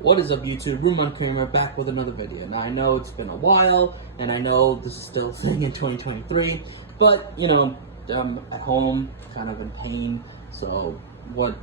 What is up, YouTube? Room Kramer back with another video. Now I know it's been a while, and I know this is still a thing in 2023, but you know, I'm at home, kind of in pain. So what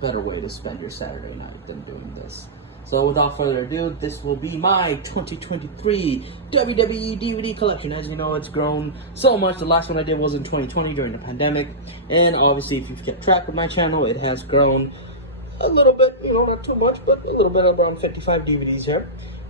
better way to spend your Saturday night than doing this? So without further ado, this will be my 2023 WWE DVD collection. As you know, it's grown so much. The last one I did was in 2020 during the pandemic, and obviously, if you've kept track of my channel, it has grown a little bit, you know, not too much, but a little bit, around 55 DVDs here.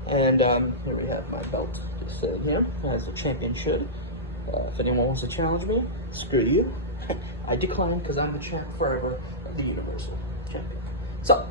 And here we have my belt just sitting here, as a champion should. If anyone wants to challenge me, screw you. I decline, because I'm the champ forever of the Universal Champion. So,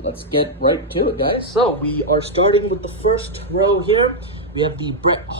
let's get right to it, guys. So, we are starting with the first row here. We have the Bret the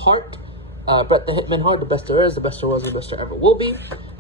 Hitman Hart, the best there is, the best there was, the best there ever will be.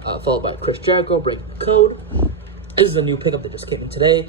Followed by Chris Jericho, Breaking the Code. This is a new pickup that just came in today.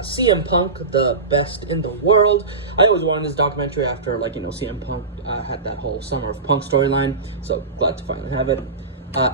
CM Punk, the best in the world. I always wanted this documentary after, like, you know, CM Punk had that whole Summer of Punk storyline. So, glad to finally have it.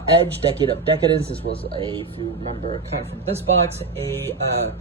Edge, Decade of Decadence. This was if you remember, kind of from this box, a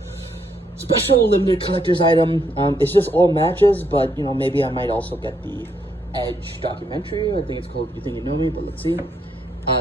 special limited collector's item. It's just all matches, but, you know, maybe I might also get the Edge documentary. I think it's called You Think You Know Me, but let's see.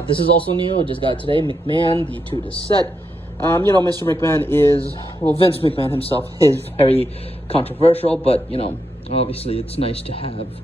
This is also new. I just got it today. McMahon, the 2-disc set. You know, Mr. McMahon is, well, Vince McMahon himself is very controversial, but, you know, obviously it's nice to have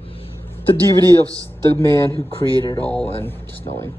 the DVD of the man who created it all and just knowing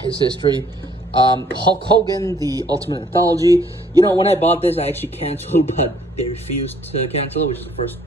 his history. Hulk Hogan, the Ultimate Anthology. You know, when I bought this, I actually canceled, but they refused to cancel it, which is the first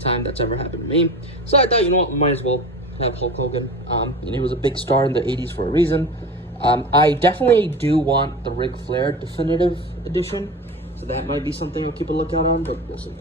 time that's ever happened to me. So I thought, you know what, might as well have Hulk Hogan. And he was a big star in the 80s for a reason. I definitely do want the Ric Flair Definitive Edition, so that might be something I'll keep a lookout on, but we'll see.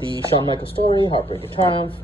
The Shawn Michaels story, Heartbreak Triumph,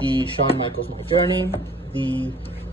the Shawn Michaels My Journey, the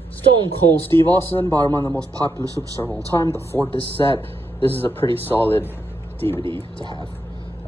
Stone Cold Steve Austin, bottom one of the most popular superstar of all time, the 4-disc set. This is a pretty solid DVD to have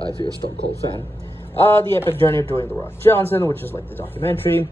if you're a Stone Cold fan. The Epic Journey of Dwayne The Rock Johnson, which is like the documentary.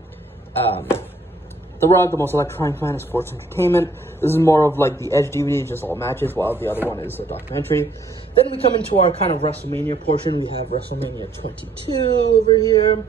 The Rock, the Most Electrifying Man, is Sports Entertainment. This is more of like the Edge DVD, just all matches, while the other one is a documentary. Then we come into our kind of WrestleMania portion. We have WrestleMania 22 over here.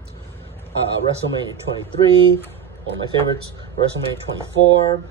WrestleMania 23, one of my favorites. WrestleMania 24,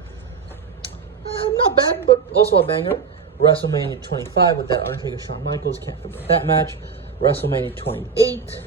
not bad, but also a banger. WrestleMania 25 with that Undertaker Shawn Michaels, can't forget that match. WrestleMania 28,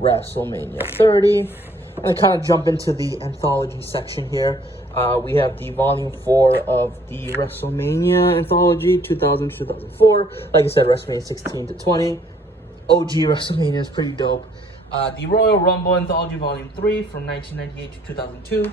WrestleMania 30. And I kind of jump into the anthology section here. We have the volume 4 of the WrestleMania anthology, 2000 to 2004. Like I said, WrestleMania 16 to 20. OG WrestleMania is pretty dope. The Royal Rumble anthology, volume 3 from 1998 to 2002.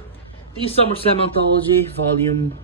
The SummerSlam anthology, volume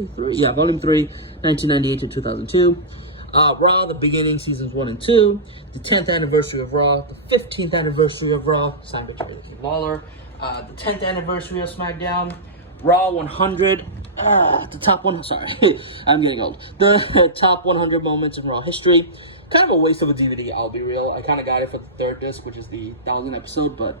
3. Yeah, volume 3, 1998 to 2002. Raw, the beginning, seasons 1 and 2. The 10th anniversary of Raw. The 15th anniversary of Raw, signed by Jerry Lawler. The 10th anniversary of SmackDown. Raw 100. The top one. Sorry, I'm getting old. The top 100 moments in Raw history. Kind of a waste of a DVD, I'll be real. I kind of got it for the 3rd disc, which is the 1000th episode, but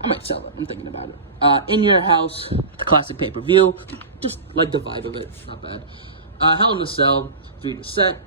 I might sell it. I'm thinking about it. In Your House, the classic pay-per-view. Just like the vibe of it. Not bad. Hell in a Cell, 3-disc set.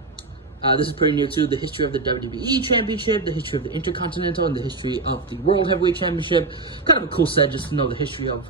This is pretty new too. The history of the WWE Championship, the history of the Intercontinental, and the history of the World Heavyweight Championship. Kind of a cool set just to know the history of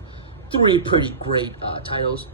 3 pretty great titles.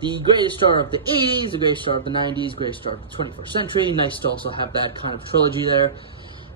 The greatest star of the 80s, the greatest star of the 90s, greatest star of the 21st century. Nice to also have that kind of trilogy there.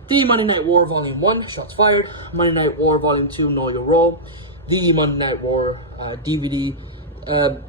The Monday Night War Volume 1, Shots Fired. Monday Night War Volume 2, Know Your Role. The Monday Night War DVD.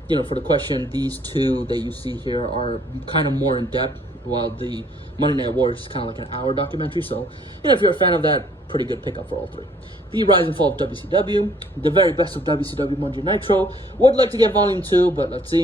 You know, for the question, these two that you see here are kind of more in depth, while the Monday Night War is kind of like an hour documentary. So, you know, if you're a fan of that, pretty good pickup for all 3. The Rise and Fall of WCW, the very best of WCW Monday Nitro. Would like to get Volume 2, but let's see.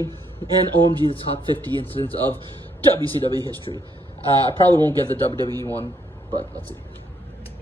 And OMG, the top 50 incidents of WCW history. I probably won't get the WWE one, but let's see.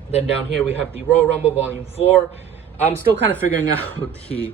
Then down here we have the Royal Rumble Volume 4. I'm still kind of figuring out the,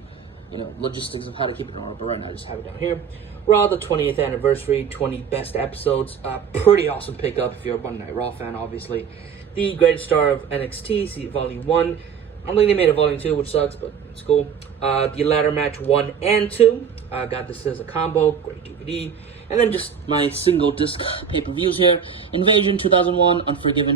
you know, logistics of how to keep it in order, but right now I just have it down here. Raw, the 20th anniversary, 20 best episodes. Pretty awesome pickup if you're a Monday Night Raw fan, obviously. The Greatest Star of NXT, Volume 1. don't think they made a volume 2, which sucks, but it's cool. The Ladder Match 1 and 2. Got this as a combo, great DVD. And then just my single disc pay-per-views here. Invasion 2001, Unforgiven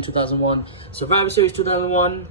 2001, Survivor Series 2001,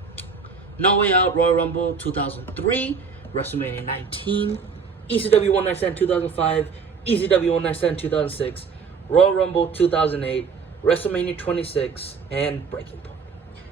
No Way Out, Royal Rumble 2003, WrestleMania 19, ECW 197 2005, ECW 197 2006, Royal Rumble 2008, WrestleMania 26, and Breaking Point.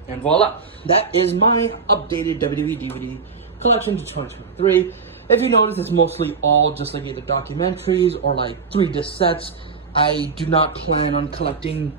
And voila, that is my updated WWE DVD collection to 2023. If you notice, it's mostly all just like either documentaries or like 3-disc sets. I do not plan on collecting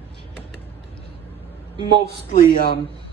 mostly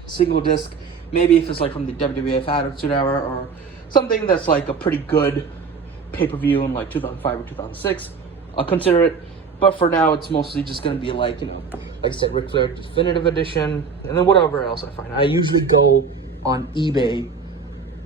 single disc. Maybe if it's like from the WWF Attitude Era or something that's like a pretty good pay-per-view in like 2005 or 2006, I'll consider it. But for now, it's mostly just going to be like, you know, like I said, Ric Flair Definitive Edition, and then whatever else I find. I usually go on eBay.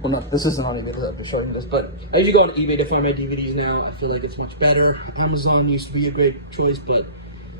Well, not, this isn't on eBay, I'm just showing this, but I usually go on eBay to find my DVDs now. I feel like it's much better. Amazon used to be a great choice, but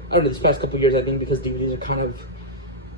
I don't know, this past couple of years, I think because DVDs are kind of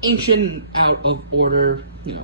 ancient, out of order, you know,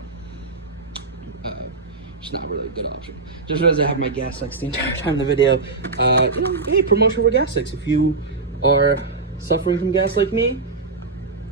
it's not really a good option. Just realized I have my gas X the entire time in the video. Hey, promotion for gas X. If you are suffering from gas like me,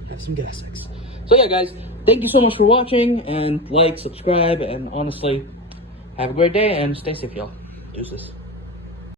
have some gas X. So yeah, guys, thank you so much for watching, and like, subscribe, and honestly, have a great day and stay safe, y'all. Deuces.